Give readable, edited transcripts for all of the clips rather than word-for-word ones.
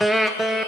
Dear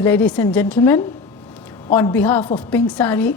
ladies and gentlemen, on behalf of Pink Sari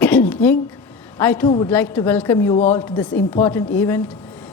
Inc., I too would like to welcome you all to this important event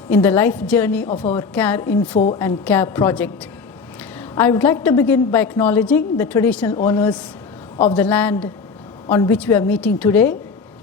in the life journey of our CANINFO and CARE project. I would like to begin by acknowledging the traditional owners of the land on which we are meeting today,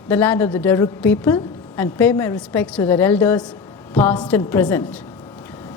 the land of the Darug people, and pay my respects to their elders, past and present.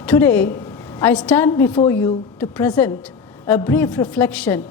Today, I stand before you to present a brief reflection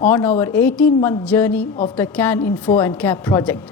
on our 18-month journey of the CANINFO and CARE project.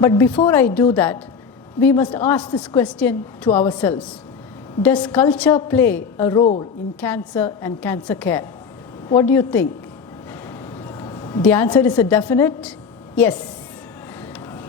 But before I do that, we must ask this question to ourselves. Does culture play a role in cancer and cancer care? What do you think? The answer is a definite yes.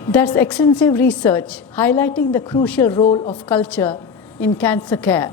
There's extensive research highlighting the crucial role of culture in cancer care,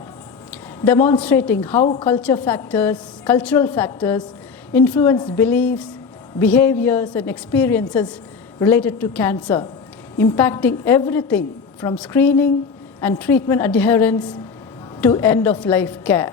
demonstrating how cultural factors influence beliefs, behaviors, and experiences related to cancer, impacting everything from screening and treatment adherence to end-of-life care.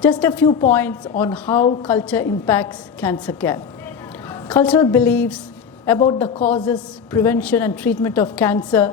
Just a few points on how culture impacts cancer care. Cultural beliefs about the causes, prevention, and treatment of cancer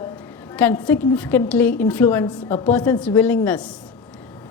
can significantly influence a person's willingness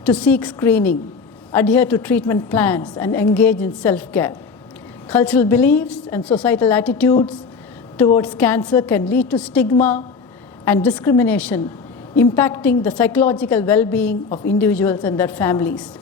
to seek screening, adhere to treatment plans, and engage in self-care. Cultural beliefs and societal attitudes towards cancer can lead to stigma and discrimination, impacting the psychological well-being of individuals and their families.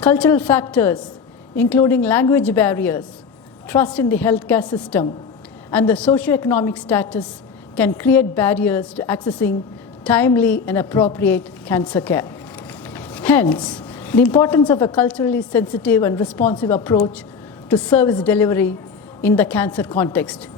Cultural factors, including language barriers, trust in the healthcare system, and the socioeconomic status, can create barriers to accessing timely and appropriate cancer care. Hence, the importance of a culturally sensitive and responsive approach to service delivery in the cancer context.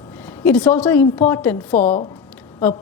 It is also important for a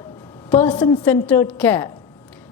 person-centered care,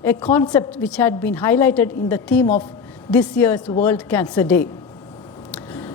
a concept which had been highlighted in the theme of this year's World Cancer Day.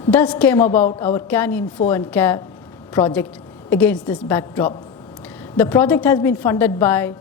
Thus came about our CANINFO and CARE project against this backdrop. The project has been funded by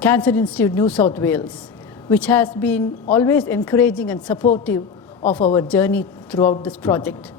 Cancer Institute New South Wales, which has been always encouraging and supportive of our journey throughout this project.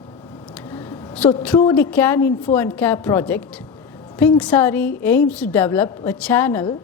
So through the CANINFO and CARE project, Pink Sari aims to develop a channel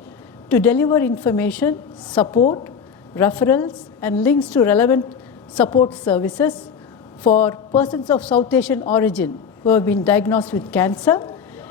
to deliver information, support, referrals, and links to relevant support services for persons of South Asian origin who have been diagnosed with cancer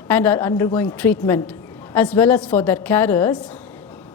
and are undergoing treatment, as well as for their carers,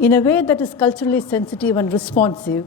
in a way that is culturally sensitive and responsive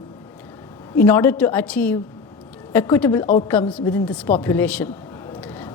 in order to achieve equitable outcomes within this population.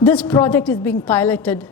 This project is being piloted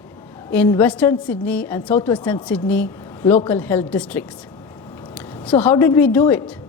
in Western Sydney and Southwestern Sydney local health districts. So how did we do it?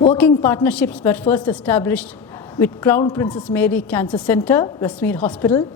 Working partnerships were first established with Crown Princess Mary Cancer Centre, Westmead Hospital,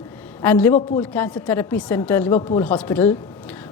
and Liverpool Cancer Therapy Centre, Liverpool Hospital,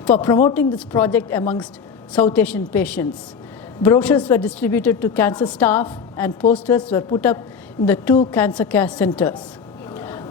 for promoting this project amongst South Asian patients. Brochures were distributed to cancer staff and posters were put up in the 2 cancer care centres.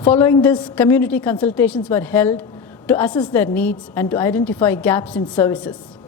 Following this, community consultations were held to assess their needs and to identify gaps in services.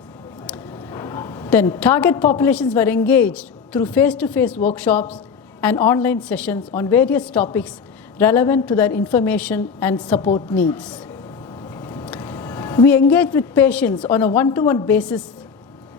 Then target populations were engaged through face-to-face workshops and online sessions on various topics relevant to their information and support needs. We engaged with patients on a one-to-one basis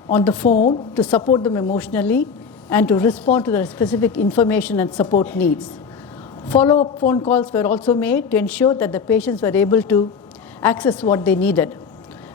on the phone to support them emotionally and to respond to their specific information and support needs. Follow-up phone calls were also made to ensure that the patients were able to access what they needed.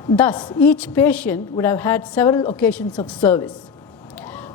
Thus, each patient would have had several occasions of service.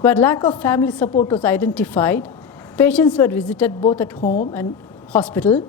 Where lack of family support was identified, patients were visited both at home and hospital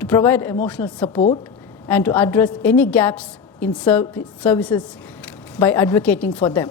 to provide emotional support and to address any gaps in services by advocating for them.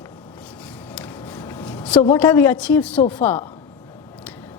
So what have we achieved so far?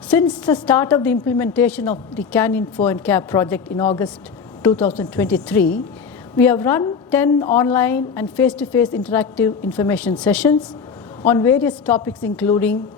Since the start of the implementation of the CANINFO and CARE project in August 2023, we have run 10 online and face-to-face interactive information sessions on various topics including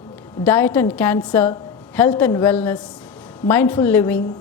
diet and cancer, health and wellness, mindful living,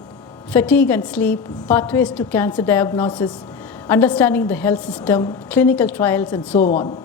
fatigue and sleep, pathways to cancer diagnosis, understanding the health system, clinical trials, and so on.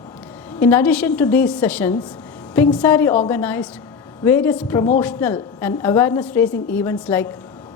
In addition to these sessions, Pink Sari organized various promotional and awareness-raising events like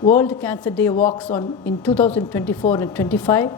World Cancer Day walks in 2024 and 25,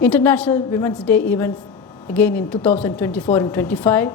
International Women's Day events again in 2024 and 25,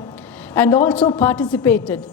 and also participated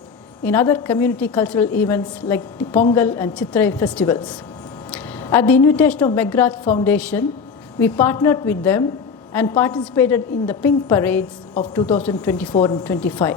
in other community cultural events like the Pongal and Chitrai festivals. At the invitation of Megrath Foundation, we partnered with them and participated in the Pink Parades of 2024 and 25.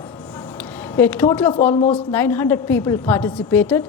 A total of almost 900 people participated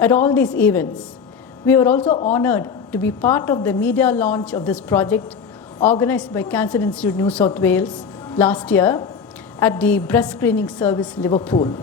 at all these events. We were also honored to be part of the media launch of this project organized by Cancer Institute New South Wales last year at the Breast Screening Service, Liverpool.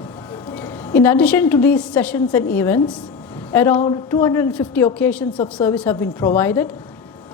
In addition to these sessions and events, around 250 occasions of service have been provided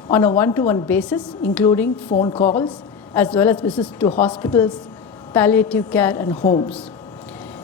on a one-to-one basis, including phone calls, as well as visits to hospitals, palliative care, and homes.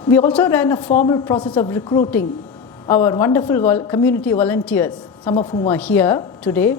We also ran a formal process of recruiting our wonderful community volunteers, some of whom are here today,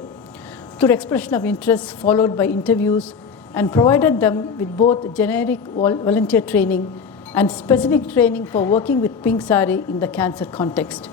through expression of interest followed by interviews, and provided them with both generic volunteer training and specific training for working with Pink Sari in the cancer context.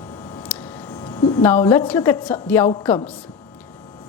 Now let's look at the outcomes.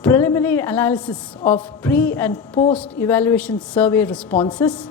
Preliminary analysis of pre- and post-evaluation survey responses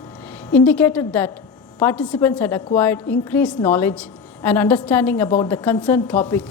indicated that participants had acquired increased knowledge and understanding about the concerned topic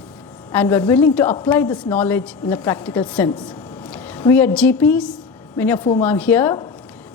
and were willing to apply this knowledge in a practical sense. We had GPs, many of whom are here,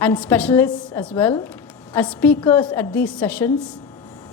and specialists as well, as speakers at these sessions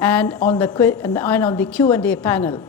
and on the Q&A panel.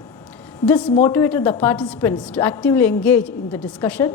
This motivated the participants to actively engage in the discussion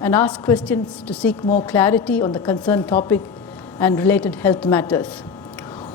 and ask questions to seek more clarity on the concerned topic and related health matters.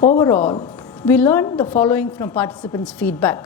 Overall, we learned the following from participants' feedback.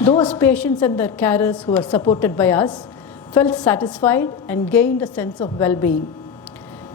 Those patients and their carers who were supported by us felt satisfied and gained a sense of well-being.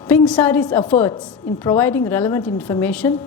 Pink Sari's efforts in providing relevant information,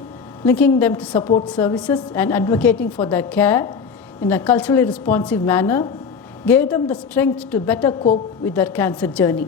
linking them to support services, and advocating for their care in a culturally responsive manner gave them the strength to better cope with their cancer journey.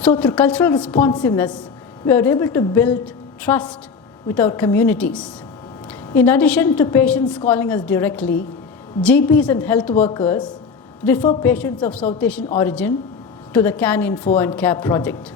So through cultural responsiveness, we are able to build trust with our communities. In addition to patients calling us directly, GPs and health workers refer patients of South Asian origin to the CANINFO and CARE project.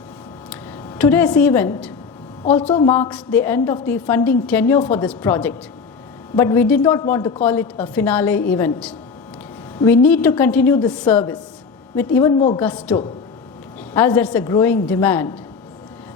Today's event also marks the end of the funding tenure for this project, but we did not want to call it a finale event. We need to continue this service with even more gusto, as there's a growing demand,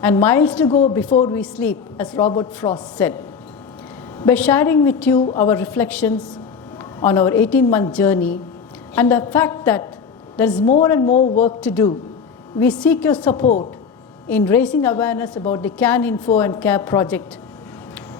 and miles to go before we sleep, as Robert Frost said. By sharing with you our reflections on our 18-month journey and the fact that there's more and more work to do, we seek your support in raising awareness about the CANINFO and CARE project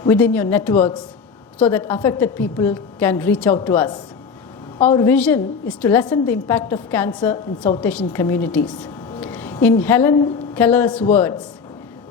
within your networks so that affected people can reach out to us. Our vision is to lessen the impact of cancer in South Asian communities. In Helen Keller's words,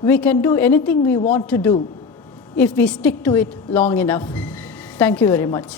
we can do anything we want to do if we stick to it long enough. Thank you very much.